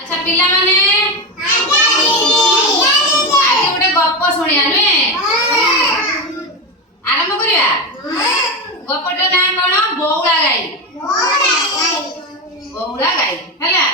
अच्छा पिला माने आज गोटे गप शुणिया नुहे आरंभ करिया गपटर ना कौन बौला गाई हैला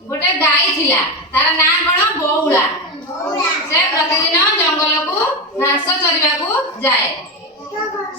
गोटे गाई थिला तार ना कौन बौला से प्रतिदिन जंगल को घास चरिबा को जाए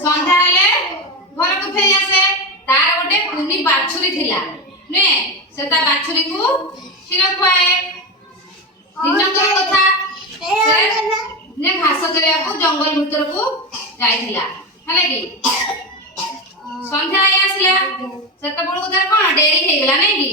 संध्या हेले घर को फेरी आसे तार गोटे कुनी बाछुरी थिला ने से ता बाछुरी को क्षीर खुआए दिनकर कथा से ने घास चरिया को जंगल भीतर को जाइथिला हले कि संध्या आसला सेत बड़ को तार कोन डेरी हे गेला नै कि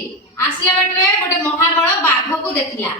आसला बाटरे गोटे महाबळ बाघ को देखिला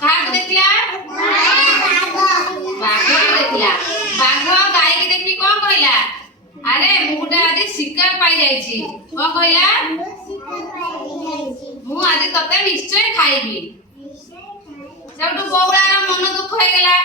कहा को देखिला बाघ को देखिला बाघ गाय के देखि कोन कहला अरे मुटा आज शिकार पाई जाईची कोन कहला मु आज तते निश्चय खाइबी सेटु बौलार मन दुख हो गेला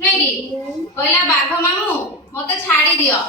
नै कि कहला बाघ मामू मते छाड़ी दियो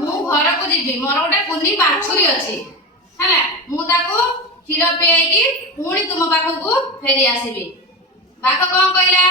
मु घर को जीबी मोर गोटे कुनी बाछुरी अछि हैला मु ताको क्षीर पिएकी पुणी तुम पाखु को फेरी आसीबी बाघ कोन कहला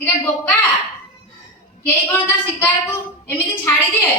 किरे बोका केई कोन ता शिकार को एमिति छाड़ी दिए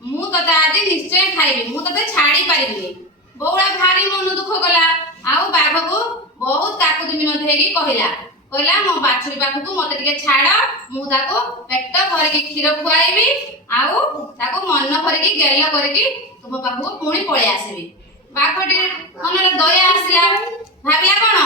मु तते आज निश्चय खाइबी मु तते छाड़ी पारिबी बौला भारी मन दुख गला आउ बाघ को बहुत काकुति मिनति हेगी कहला मो बाछुरी पाखु को मते टिके छाड़ मु ताको पेट भर के क्षीर खुआइबी आउ ताको मन भर के गेल करके तुम पाखु को पुणी पळे आसीबी बाघटी मनरे दया आसिला भाबिला कोन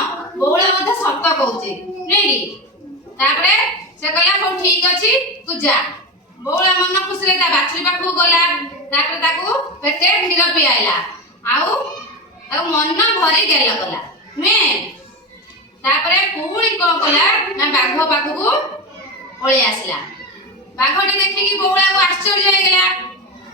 बौला मते सत्य कहूची नै कि तापरे से कहला हो ठीक अछि तू जा बौला मन खुशी रे ता बाछुरी पाखु गला तापरे ताको पेटे क्षीर पियाइला आउ ताको मन भरी गेल गला ने तापरे पुणी कोन कला ना बाघ पाखु को पळे आसिला बाघटी देखि कि बौला को आश्चर्य हो गेला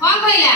कोन कहला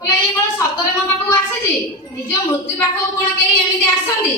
कहला ई कोन सतरे म पाखु आसीची निज मृत्यु पाखु कोन केही एमिति आसंदी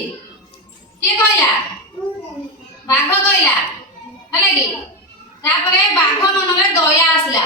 के कहला बाघ कहला हले कि तापरे बाघ मनले दया आसला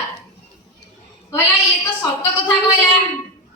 कहला ये तो सत्य कथा कहला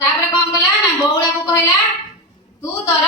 तापरे कोन कला ना बौला को कहला तू तोर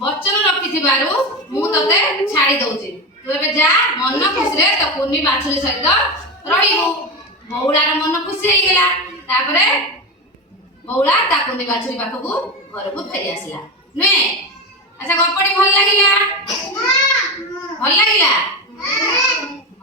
वचन रखिथिबारु मु तते छाड़ी दउची तू एबे जा मन खुशी रे तो कुनी बाछुरी सहित रहिबु बौलार मन खुशी हे गेला तापरे बौला ता कुनी बाछुरी पाखु घर को फेरी आसला ने अच्छा गपटी भल लागिला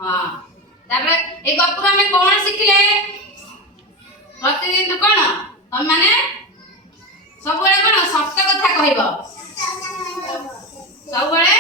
हां तापरे ए गपुर हमें कोन सिखिले प्रतिदिन कोन हम माने सब बेले कोन सत्य कथा कहइबो सब बेले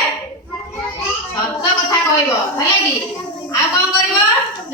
सत्य कथा कहइबो हले कि आ कोन करबो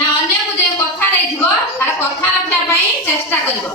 ना अन्य को जे कथा देथिबो तार कथा रखिया पई चेष्टा करबो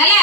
हला।